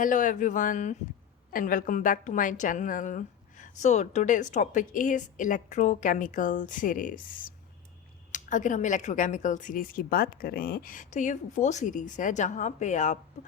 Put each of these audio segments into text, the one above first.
Hello everyone and welcome back to my channel. So today's topic is electrochemical series. अगर हम electrochemical series की बात करें तो ये वो सीरीज़ है जहाँ पे आप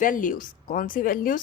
वैल्यूज़ कौन सी वैल्यूज़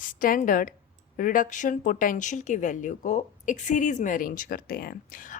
स्टैंडर्ड रिडक्शन पोटेंशियल की वैल्यू को एक सीरीज़ में अरेंज करते हैं।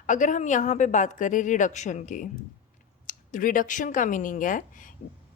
अगर हम यहाँ पे बात करें रिडक्शन की, रिडक्शन का मीनिंग है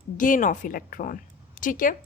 गेन ऑफ इलेक्ट्रॉन। ठीक है,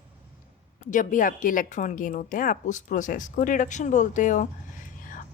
जब भी आपके इलेक्ट्रॉन गेन होते हैं आप उस प्रोसेस को रिडक्शन बोलते हो।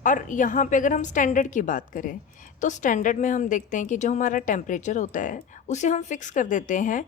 और यहाँ पे अगर हम स्टैंडर्ड की बात करें तो स्टैंडर्ड में हम देखते हैं कि जो हमारा टेम्परेचर होता है उसे हम फिक्स कर देते हैं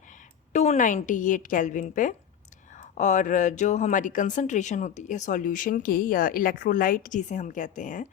298 केल्विन पे, और जो हमारी कंसंट्रेशन होती है सॉल्यूशन की या इलेक्ट्रोलाइट जिसे हम कहते हैं,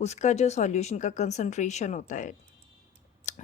उसका जो सॉल्यूशन का कंसंट्रेशन होता है,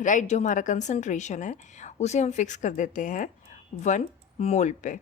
राइट, जो हमारा कंसंट्रेशन है उसे हम फिक्स कर देते हैं 1 मोल पे।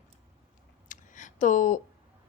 तो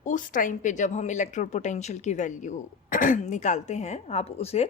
उस टाइम पे जब हम इलेक्ट्रोड पोटेंशियल की वैल्यू निकालते हैं आप उसे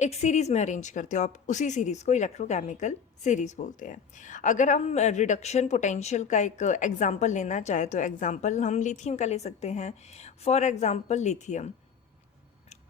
एक सीरीज़ में अरेंज करते हो, आप उसी सीरीज़ को इलेक्ट्रोकेमिकल सीरीज़ बोलते हैं। अगर हम रिडक्शन पोटेंशियल का एक एग्जांपल लेना चाहे तो एग्जांपल हम लिथियम का ले सकते हैं। फॉर एग्जांपल लिथियम,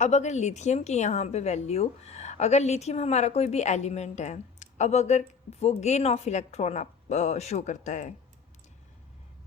अब अगर लिथियम की यहाँ पे वैल्यू, अगर लिथियम हमारा कोई भी एलिमेंट है, अब अगर वो गेन ऑफ इलेक्ट्रॉन आप शो करता है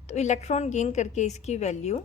तो इलेक्ट्रॉन गेन करके इसकी वैल्यू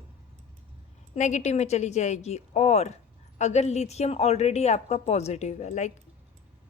नेगेटिव में चली जाएगी। और अगर लिथियम ऑलरेडी आपका पॉजिटिव है, लाइक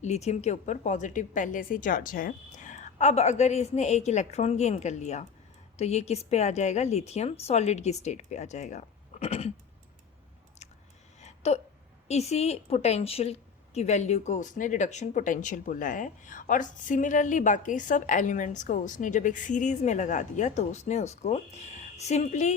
लिथियम के ऊपर पॉजिटिव पहले से चार्ज है, अब अगर इसने एक इलेक्ट्रॉन गेन कर लिया तो ये किस पे आ जाएगा, लिथियम सॉलिड की स्टेट पे आ जाएगा। तो इसी पोटेंशियल की वैल्यू को उसने रिडक्शन पोटेंशियल बोला है। और सिमिलरली बाकी सब एलिमेंट्स को उसने जब एक सीरीज़ में लगा दिया तो उसने उसको सिंपली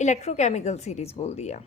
इलेक्ट्रोकेमिकल सीरीज़ बोल दिया।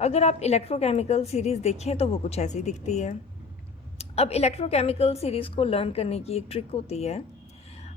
अगर आप इलेक्ट्रोकेमिकल सीरीज़ देखें तो वो कुछ ऐसी दिखती है। अब इलेक्ट्रोकेमिकल सीरीज़ को लर्न करने की एक ट्रिक होती है,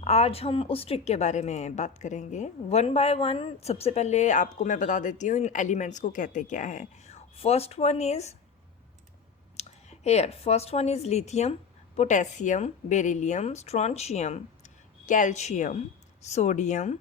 आज हम उस ट्रिक के बारे में बात करेंगे वन बाय वन। सबसे पहले आपको मैं बता देती हूँ इन एलिमेंट्स को कहते क्या है। First one is lithium, potassium, beryllium, strontium, calcium, sodium,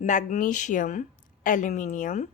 magnesium, aluminium,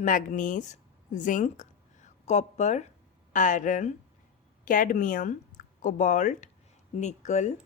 manganese, zinc, copper, iron, cadmium, cobalt, nickel,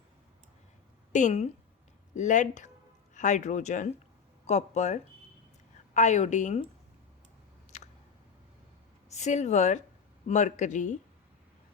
tin, lead, hydrogen, copper, iodine, silver, mercury,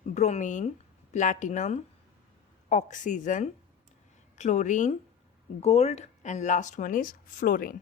bromine, platinum, oxygen, chlorine, gold and last one is fluorine.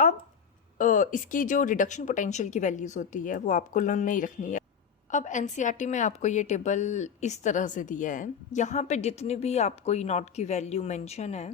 अब इसकी जो reduction potential की values होती है वो आपको learn नहीं रखनी है। अब एनसीईआरटी में आपको ये टेबल इस तरह से दिया है, यहाँ पे जितनी भी आपको ई नॉट की वैल्यू मेंशन है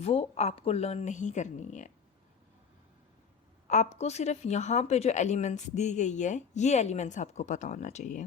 वो आपको लर्न नहीं करनी है। आपको सिर्फ यहाँ पे जो एलिमेंट्स दी गई है ये एलिमेंट्स आपको पता होना चाहिए।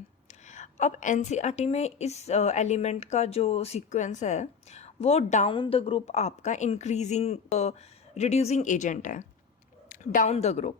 अब एनसीईआरटी में इस एलिमेंट का जो सीक्वेंस है वो डाउन द ग्रुप आपका इंक्रीजिंग रिड्यूसिंग एजेंट है, डाउन द ग्रुप।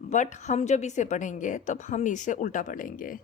बट हम जब इसे पढ़ेंगे तब हम इसे उल्टा पढ़ेंगे,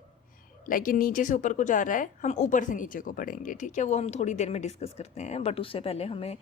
लाइक नीचे से ऊपर को जा रहा है, हम ऊपर से नीचे को पढ़ेंगे। ठीक है, वो हम थोड़ी देर में डिस्कस करते हैं, बट उससे पहले हमें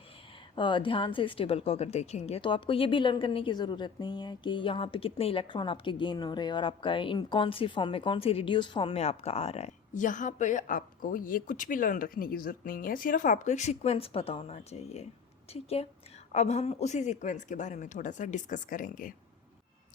ध्यान से इस टेबल को अगर देखेंगे तो आपको ये भी लर्न करने की ज़रूरत नहीं है कि यहाँ पे कितने इलेक्ट्रॉन आपके गेन हो रहे हैं और आपका इन कौन सी फॉर्म में, कौन सी रिड्यूस फॉर्म में आपका आ रहा है। यहाँ पे आपको ये कुछ भी लर्न रखने की ज़रूरत नहीं है, सिर्फ आपको एक सीक्वेंस पता होना चाहिए। ठीक है, अब हम उसी सीक्वेंस के बारे में थोड़ा सा डिस्कस करेंगे।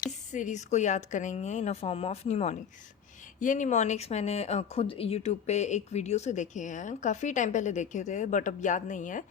इस सीरीज़ को याद करेंगे इन अ फॉर्म ऑफ निमोनिक्स। ये निमोनिक्स मैंने खुद यूट्यूब पे एक वीडियो से देखे हैं, काफ़ी टाइम पहले देखे थे बट अब याद नहीं है।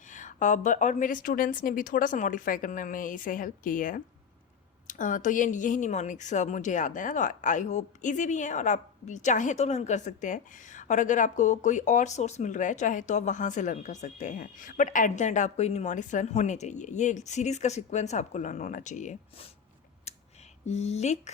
और मेरे स्टूडेंट्स ने भी थोड़ा सा मॉडिफाई करने में इसे हेल्प की है। तो ये यही निमोनिक्स मुझे याद है ना, तो आई होप इजी भी है और आप चाहें तो लर्न कर सकते हैं। और अगर आपको कोई और सोर्स मिल रहा है चाहे तो आप वहाँ से लर्न कर सकते हैं, बट एट द एंड आपको ये निमोनिक्स लर्न होने चाहिए। ये सीरीज़ का सीक्वेंस आपको लर्न होना चाहिए। लिख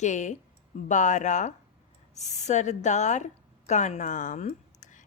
के 12 सरदार का नाम,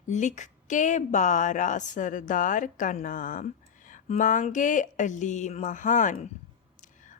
लिख के 12 सरदार का नाम, मांगे अली महान।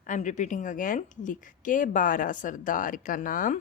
आई एम रिपीटिंग अगेन, लिख के 12 सरदार का नाम,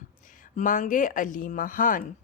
मांगे अली महान।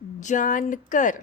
जानकर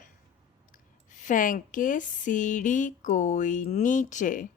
फेंके सीढ़ी कोई नीचे,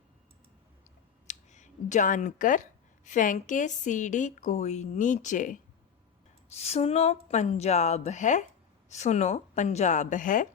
जानकर फेंके सीढ़ी कोई नीचे, सुनो पंजाब है, सुनो पंजाब है।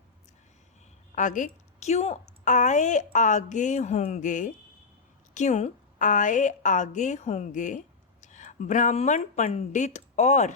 आगे, क्यों आए आगे होंगे, क्यों आए आगे होंगे, ब्राह्मण पंडित और,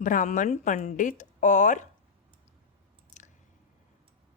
ब्राह्मण पंडित और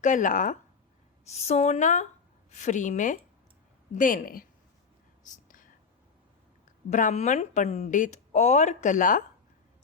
कला सोना फ्री में देने, ब्राह्मण पंडित और कला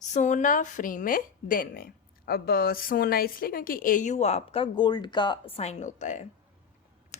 सोना फ्री में देने। अब सोना इसलिए क्योंकि AU आपका गोल्ड का साइन होता है।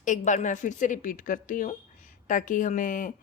एक बार मैं फिर से रिपीट करती हूँ ताकि हमें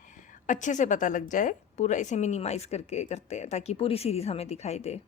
अच्छे से पता लग जाए। पूरा इसे मिनिमाइज करके करते हैं ताकि पूरी सीरीज हमें दिखाई दे।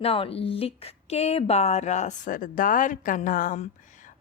नाउ, लिख के 12 सरदार का नाम,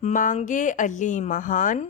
मांगे अली महान,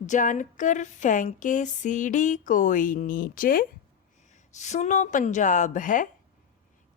जानकर फेंके सीढ़ी कोई नीचे, सुनो पंजाब है,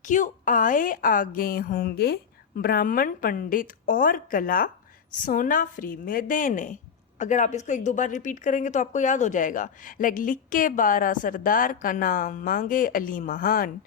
क्यों आए आगे होंगे, ब्राह्मण पंडित और कला सोना फ्री में देने। अगर आप इसको 1-2 बार रिपीट करेंगे तो आपको याद हो जाएगा। लिख के 12 सरदार का नाम, मांगे अली महान,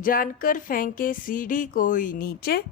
जानकर फेंके सीढ़ी कोई नीचे,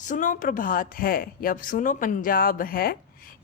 सुनो प्रभात है या सुनो पंजाब है।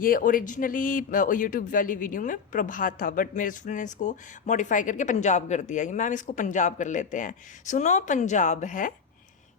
ये ओरिजिनली यूट्यूब वाली वीडियो में प्रभात था, बट मेरे स्टूडेंट ने इसको मॉडिफाई करके पंजाब कर दिया कि मैम इसको पंजाब कर लेते हैं। सुनो पंजाब है,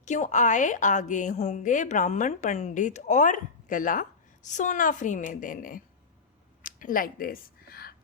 क्यों आए आगे होंगे, ब्राह्मण पंडित और कला सोना फ्री में देने, लाइक दिस।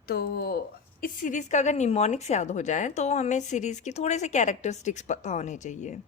तो इस सीरीज़ का अगर निमोनिक्स याद हो जाए तो हमें सीरीज़ की थोड़े से कैरेक्टरिस्टिक्स पता होने चाहिए।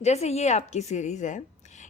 जैसे ये आपकी सीरीज़ है,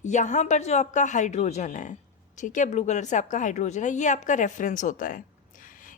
यहाँ पर जो आपका हाइड्रोजन है, ठीक है, ब्लू कलर से आपका हाइड्रोजन है, ये आपका रेफरेंस होता है।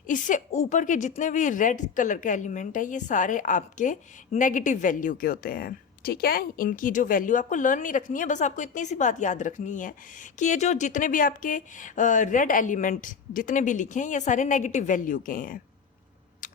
इससे ऊपर के जितने भी रेड कलर के एलिमेंट है, ये सारे आपके नेगेटिव वैल्यू के होते हैं। ठीक है, इनकी जो वैल्यू आपको लर्न नहीं रखनी है, बस आपको इतनी सी बात याद रखनी है कि ये जो जितने भी आपके रेड एलिमेंट जितने भी लिखे हैं, ये सारे नेगेटिव वैल्यू के हैं।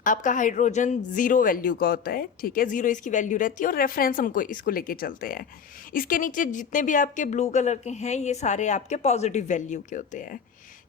आपका हाइड्रोजन 0 वैल्यू का होता है, ठीक है, 0 इसकी वैल्यू रहती है और रेफरेंस हमको इसको लेके चलते हैं। इसके नीचे जितने भी आपके ब्लू कलर के हैं, ये सारे आपके पॉजिटिव वैल्यू के होते हैं।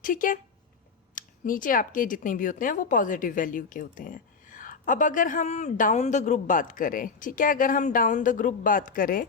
ठीक है, नीचे आपके जितने भी होते हैं वो पॉजिटिव वैल्यू के होते हैं। अब अगर हम डाउन द ग्रुप बात करें, ठीक है, अगर हम डाउन द ग्रुप बात करें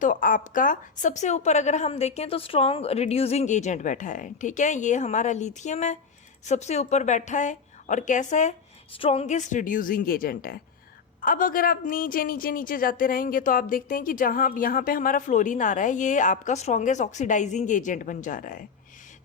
तो आपका सबसे ऊपर अगर हम देखें तो स्ट्रॉन्ग रिड्यूसिंग एजेंट बैठा है। ठीक है, ये हमारा लिथियम है, सबसे ऊपर बैठा है और कैसा है, स्ट्रॉन्गेस्ट रिड्यूसिंग एजेंट है। अब अगर आप नीचे नीचे नीचे जाते रहेंगे तो आप देखते हैं कि जहाँ यहाँ पे हमारा फ्लोरीन आ रहा है, ये आपका स्ट्रॉन्गेस्ट ऑक्सीडाइजिंग एजेंट बन जा रहा है।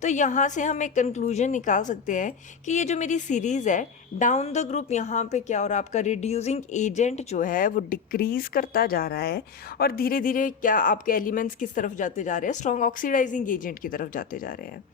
तो यहाँ से हम एक कंक्लूजन निकाल सकते हैं कि ये जो मेरी सीरीज़ है डाउन द ग्रुप, यहाँ पे क्या हो रहा है, आपका रिड्यूसिंग एजेंट जो है वो डिक्रीज़ करता जा रहा है और धीरे धीरे क्या आपके एलिमेंट्स किस तरफ जाते जा रहे हैं, स्ट्रॉन्ग ऑक्सीडाइजिंग एजेंट की तरफ जाते जा रहे हैं।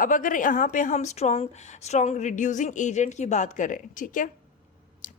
अब अगर यहाँ पे हम स्ट्रॉन्ग रिड्यूसिंग एजेंट की बात करें, ठीक है,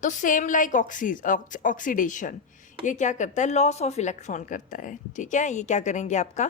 तो सेम लाइक ऑक्सीडेशन, ये क्या करता है, लॉस ऑफ इलेक्ट्रॉन करता है। ठीक है, ये क्या करेंगे, आपका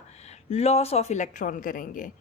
लॉस ऑफ इलेक्ट्रॉन करेंगे।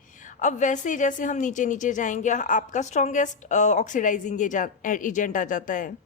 अब वैसे ही जैसे हम नीचे नीचे जाएंगे, आपका स्ट्रॉन्गेस्ट ऑक्सीडाइजिंग एजेंट आ जाता है।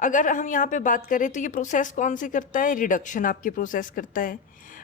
अगर हम यहाँ पे बात करें तो ये प्रोसेस कौन सी करता है, रिडक्शन आपकी प्रोसेस करता है।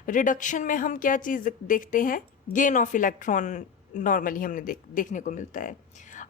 रिडक्शन में हम क्या चीज़ देखते हैं, गेन ऑफ इलेक्ट्रॉन नॉर्मली हमने देखने को मिलता है।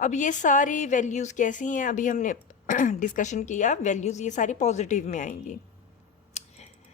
अब ये सारी वैल्यूज़ कैसी हैं, अभी हमने डिस्कशन किया, वैल्यूज़ ये सारी पॉजिटिव में आएंगी।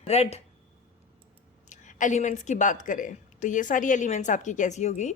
रेड एलिमेंट्स की बात करें तो ये सारी एलिमेंट्स आपकी कैसी होगी,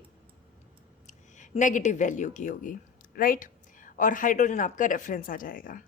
नेगेटिव वैल्यू की होगी, राइट, और हाइड्रोजन आपका रेफरेंस आ जाएगा।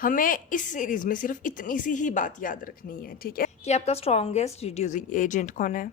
हमें इस सीरीज़ में सिर्फ इतनी सी ही बात याद रखनी है, ठीक है, कि आपका स्ट्रॉन्गेस्ट रिड्यूसिंग एजेंट कौन है।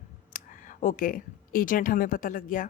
ओके, एजेंट हमें पता लग गया,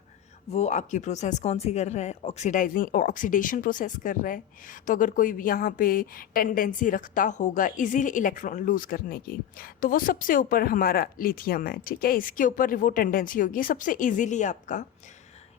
वो आपकी प्रोसेस कौन सी कर रहा है, ऑक्सीडेशन प्रोसेस कर रहा है। तो अगर कोई भी यहाँ पे टेंडेंसी रखता होगा इजीली इलेक्ट्रॉन लूज़ करने की, तो वो सबसे ऊपर हमारा लिथियम है। ठीक है, इसके ऊपर वो टेंडेंसी होगी, सबसे इजीली आपका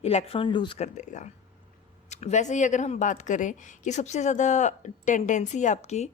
इलेक्ट्रॉन लूज़ कर देगा। वैसे ही अगर हम बात करें कि सबसे ज़्यादा टेंडेंसी आपकी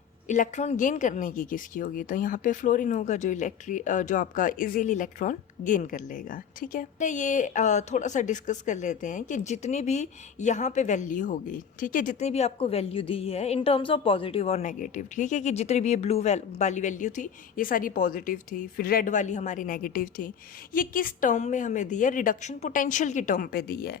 इलेक्ट्रॉन गेन करने की किसकी होगी, तो यहाँ पे फ्लोरीन होगा जो आपका इजीली इलेक्ट्रॉन गेन कर लेगा। ठीक है, ये थोड़ा सा डिस्कस कर लेते हैं कि जितनी भी यहाँ पे वैल्यू होगी, ठीक है, जितनी भी आपको वैल्यू दी है इन टर्म्स ऑफ पॉजिटिव और नेगेटिव, ठीक है, कि जितनी भी ये ब्लू वाली वैल्यू थी ये सारी पॉजिटिव थी, फिर रेड वाली हमारी नेगेटिव थी। ये किस टर्म में हमें दी है, रिडक्शन पोटेंशियल की टर्म पे दी है।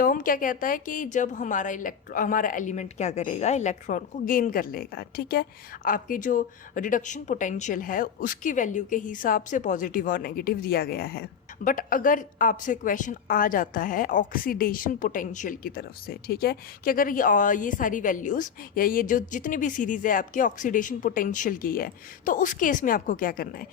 टर्म क्या कहता है कि जब हमारा एलिमेंट क्या करेगा, इलेक्ट्रॉन को गेन कर लेगा, ठीक है। आपकी जो रिडक्शन पोटेंशियल है उसकी वैल्यू के हिसाब से पॉजिटिव और नेगेटिव दिया गया है। बट अगर आपसे क्वेश्चन आ जाता है ऑक्सीडेशन पोटेंशियल की तरफ से, ठीक है, कि अगर ये सारी वैल्यूज़ या ये जो जितनी भी सीरीज़ है आपकी ऑक्सीडेशन पोटेंशियल की है, तो उस केस में आपको क्या करना है।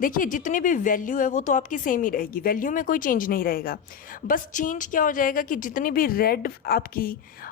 देखिए जितनी भी वैल्यू है वो तो आपकी सेम ही रहेगी, वैल्यू में कोई चेंज नहीं रहेगा। बस चेंज क्या हो जाएगा कि जितनी भी रेड आपकी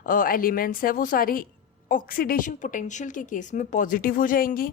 एलिमेंट्स है वो सारी ऑक्सीडेशन पोटेंशियल के केस में पॉजिटिव हो जाएंगी,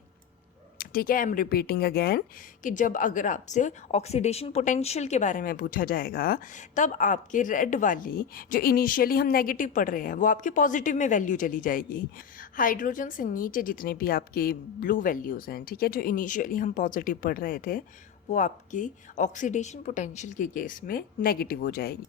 ठीक है। आई एम रिपीटिंग अगेन कि जब अगर आपसे ऑक्सीडेशन पोटेंशियल के बारे में पूछा जाएगा तब आपके रेड वाली जो इनिशियली हम नेगेटिव पढ़ रहे हैं वो आपके पॉजिटिव में वैल्यू चली जाएगी। हाइड्रोजन से नीचे जितने भी आपके ब्लू वैल्यूज़ हैं, ठीक है, जो इनिशियली हम पॉजिटिव पढ़ रहे थे वो आपकी ऑक्सीडेशन पोटेंशियल के केस में नेगेटिव हो जाएगी।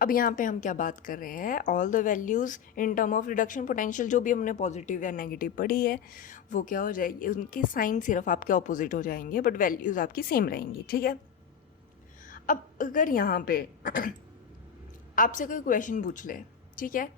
अब यहाँ पे हम क्या बात कर रहे हैं, all the values in term of reduction potential जो भी हमने पॉजिटिव या नेगेटिव पढ़ी है वो क्या हो जाएगी, उनके साइन सिर्फ आपके ऑपोजिट हो जाएंगे बट वैल्यूज़ आपकी सेम रहेंगी, ठीक है। अब अगर यहाँ पे आपसे कोई क्वेश्चन पूछ ले, ठीक है,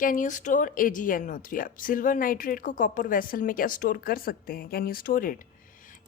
कैन यू स्टोर AgNO3, आप सिल्वर नाइट्रेट को कॉपर वेसल में क्या स्टोर कर सकते हैं, कैन यू स्टोर इट,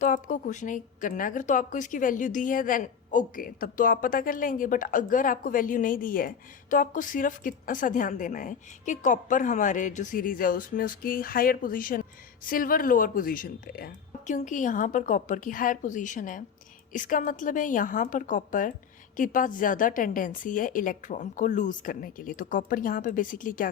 तो आपको कुछ नहीं करना है। अगर तो आपको इसकी वैल्यू दी है देन ओके, तब तो आप पता कर लेंगे। बट अगर आपको वैल्यू नहीं दी है तो आपको सिर्फ कितना सा ध्यान देना है कि कॉपर हमारे जो सीरीज़ है उसमें उसकी higher position, silver lower position पे है। क्योंकि यहाँ पर कॉपर की हायर पोजीशन है, इसका मतलब है यहाँ पर कॉपर के पास ज़्यादा टेंडेंसी है इलेक्ट्रॉन को लूज़ करने के लिए। तो कॉपर यहाँ पे बेसिकली क्या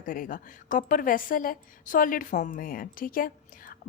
करेगा, कॉपर वेसल है, सॉलिड फॉर्म में है, ठीक है,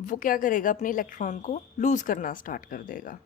वो क्या करेगा, अपने इलेक्ट्रॉन को लूज़ करना स्टार्ट कर देगा।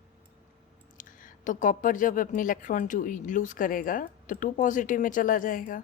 तो कॉपर जब अपने इलेक्ट्रॉन लूज़ करेगा तो 2 पॉजिटिव में चला जाएगा,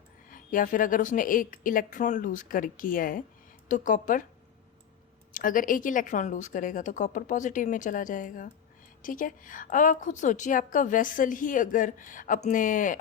या फिर अगर उसने एक इलेक्ट्रॉन लूज़ किया है तो कॉपर अगर एक इलेक्ट्रॉन लूज़ करेगा तो कॉपर पॉजिटिव में चला जाएगा, ठीक है। अब आप खुद सोचिए, आपका वेसल ही अगर अपने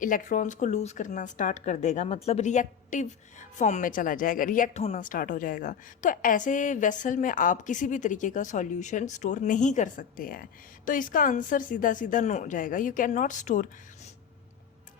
इलेक्ट्रॉन्स को लूज़ करना स्टार्ट कर देगा, मतलब रिएक्टिव फॉर्म में चला जाएगा, रिएक्ट होना स्टार्ट हो जाएगा, तो ऐसे वेसल में आप किसी भी तरीके का सॉल्यूशन स्टोर नहीं कर सकते हैं। तो इसका आंसर सीधा सीधा नो हो जाएगा, you can not store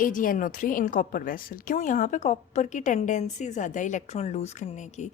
AgNO3 in copper vessel. क्यों, यहाँ पे कॉपर की टेंडेंसी ज़्यादा इलेक्ट्रॉन लूज़ करने की।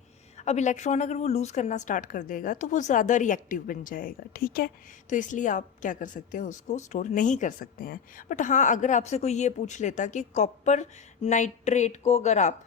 अब इलेक्ट्रॉन अगर वो लूज़ करना स्टार्ट कर देगा तो वो ज़्यादा रिएक्टिव बन जाएगा, ठीक है। तो इसलिए आप क्या कर सकते हो, उसको स्टोर नहीं कर सकते हैं। बट हाँ, अगर आपसे कोई ये पूछ लेता कि कॉपर नाइट्रेट को अगर आप,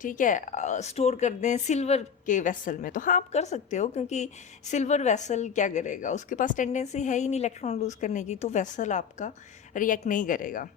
ठीक है, स्टोर कर दें सिल्वर के वेसल में, तो हाँ आप कर सकते हो, क्योंकि सिल्वर वेसल क्या करेगा, उसके पास टेंडेंसी है ही नहीं इलेक्ट्रॉन लूज़ करने की, तो वेसल आपका रिएक्ट नहीं करेगा।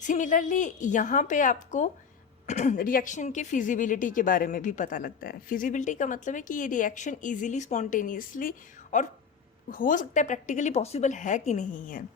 सिमिलरली यहाँ पे आपको रिएक्शन की फिजिबिलिटी के बारे में भी पता लगता है। फिजिबिलिटी का मतलब है कि ये रिएक्शन इजीली स्पॉन्टेनियसली और हो सकता है प्रैक्टिकली पॉसिबल है कि नहीं है।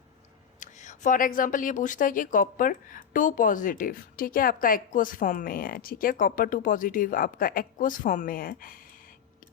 फॉर एग्जांपल ये पूछता है कि कॉपर 2 पॉजिटिव, ठीक है, आपका एक्वस फॉर्म में है, ठीक है, कॉपर 2 पॉजिटिव आपका एक्वस फॉर्म में है,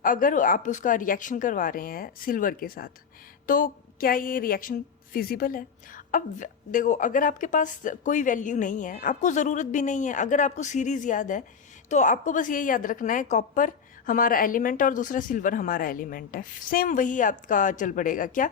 अगर आप उसका रिएक्शन करवा रहे हैं सिल्वर के साथ, तो क्या ये रिएक्शन फिजिबल है। अब देखो, अगर आपके पास कोई वैल्यू नहीं है, आपको ज़रूरत भी नहीं है, अगर आपको सीरीज़ याद है तो आपको बस ये याद रखना है कॉपर हमारा एलिमेंट और दूसरा सिल्वर हमारा एलिमेंट है, सेम वही आपका चल पड़ेगा। क्या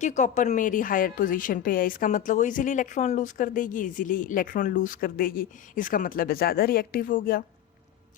कि कॉपर मेरी हायर पोजीशन पे है, इसका मतलब वो इजीली इलेक्ट्रॉन लूज़ कर देगी, इजीली इलेक्ट्रॉन लूज़ कर देगी, इसका मतलब है ज़्यादा रिएक्टिव हो गया।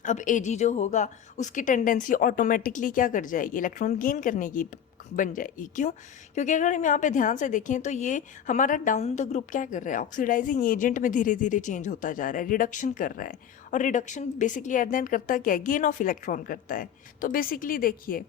अब Ag जो होगा उसकी टेंडेंसी ऑटोमेटिकली क्या कर जाएगी, इलेक्ट्रॉन गेन करने की बन जाएगी। क्यों, क्योंकि अगर हम यहाँ पे ध्यान से देखें तो ये हमारा डाउन द ग्रुप क्या कर रहा है, ऑक्सीडाइजिंग एजेंट में धीरे धीरे चेंज होता जा रहा है, रिडक्शन कर रहा है, और reduction basically at the end करता क्या है, गेन ऑफ इलेक्ट्रॉन करता है। तो बेसिकली देखिए,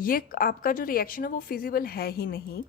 ये आपका जो रिएक्शन है वो फिजिबल है ही नहीं।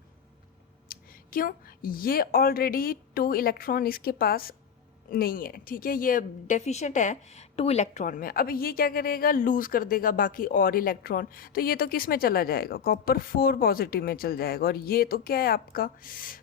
क्यों, ये ऑलरेडी 2 इलेक्ट्रॉन इसके पास नहीं है, ठीक है, ये डेफिशिएंट है 2 इलेक्ट्रॉन में। अब ये क्या करेगा, लूज़ कर देगा बाकी और इलेक्ट्रॉन, तो ये तो किस में चला जाएगा, कॉपर 4 पॉजिटिव में चल जाएगा। और ये तो क्या है आपका,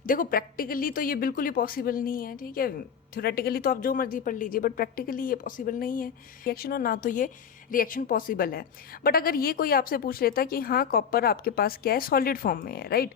देखो प्रैक्टिकली तो ये बिल्कुल ही पॉसिबल नहीं है, ठीक है, थ्योरेटिकली तो आप जो मर्जी पढ़ लीजिए, बट प्रैक्टिकली ये पॉसिबल नहीं है रिएक्शन, और ना तो ये रिएक्शन पॉसिबल है। बट अगर ये कोई आपसे पूछ लेता कि हाँ कॉपर आपके पास क्या है, सॉलिड फॉर्म में है, राइट,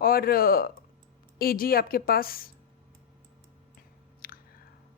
और Ag आपके पास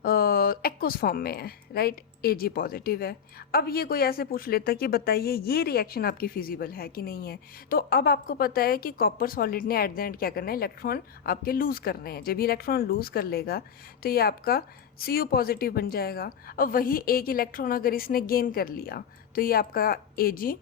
एक्वस फॉर्म में है, राइट, Ag पॉजिटिव है। अब ये कोई ऐसे पूछ लेता कि बताइए ये रिएक्शन आपकी फिजिबल है कि नहीं है, तो अब आपको पता है कि कॉपर सॉलिड ने एट द एंड क्या करना है, इलेक्ट्रॉन आपके लूज़ करने हैं। जब ये इलेक्ट्रॉन लूज़ कर लेगा तो ये आपका Cu पॉजिटिव बन जाएगा। अब वही एक इलेक्ट्रॉन अगर इसने गेन कर लिया तो ये आपका Ag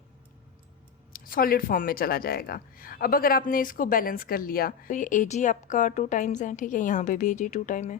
सॉलिड फॉर्म में चला जाएगा। अब अगर आपने इसको बैलेंस कर लिया तो ये Ag आपका 2 टाइम्स है, ठीक है, यहाँ पे भी Ag 2 टाइम है।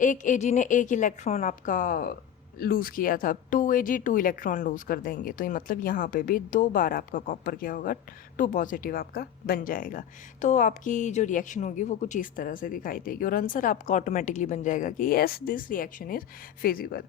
एक Ag ने एक इलेक्ट्रॉन आपका लूज़ किया था, 2 Ag 2 इलेक्ट्रॉन लूज़ कर देंगे, तो ये मतलब यहाँ पे भी 2 बार आपका कॉपर क्या होगा, 2 पॉजिटिव आपका बन जाएगा। तो आपकी जो रिएक्शन होगी वो कुछ इस तरह से दिखाई देगी और आंसर आपका ऑटोमेटिकली बन जाएगा कि yes this reaction is feasible.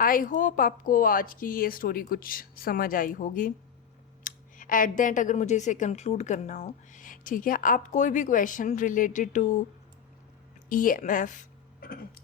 I hope आपको आज की ये स्टोरी कुछ समझ आई होगी। एट द एंड अगर मुझे इसे कंक्लूड करना हो, ठीक है, आप कोई भी question related to EMF,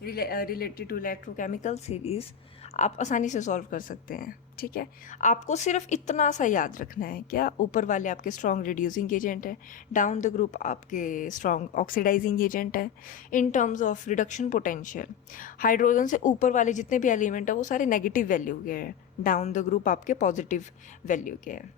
related to electrochemical series आप आसानी से सॉल्व कर सकते हैं, ठीक है। आपको सिर्फ इतना सा याद रखना है, क्या ऊपर वाले आपके स्ट्रॉन्ग रिड्यूसिंग एजेंट है, डाउन द ग्रुप आपके स्ट्रॉन्ग ऑक्सीडाइजिंग एजेंट है। In terms of reduction potential hydrogen से ऊपर वाले जितने भी एलिमेंट है वो सारे नेगेटिव वैल्यू के हैं, डाउन द ग्रुप आपके पॉजिटिव वैल्यू के हैं,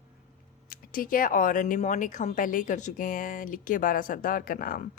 ठीक है। और निमोनिक हम पहले ही कर चुके हैं, लिख के 12 सरदार का नाम,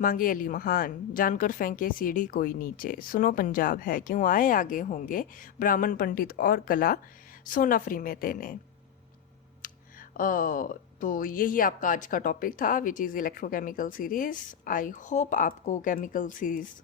मांगे अली महान, जानकर फेंके सीढ़ी कोई नीचे, सुनो पंजाब है क्यों आए आगे होंगे, ब्राह्मण पंडित और कला, सोना फ्री में तेने। तो यही आपका आज का टॉपिक था, which is electrochemical series. I hope आपको केमिकल सीरीज़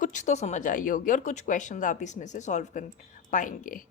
कुछ तो समझ आई होगी और कुछ क्वेश्चंस आप इसमें से सॉल्व कर पाएंगे,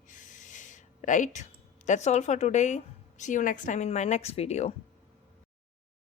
right. That's all for today. See you next time in my next video.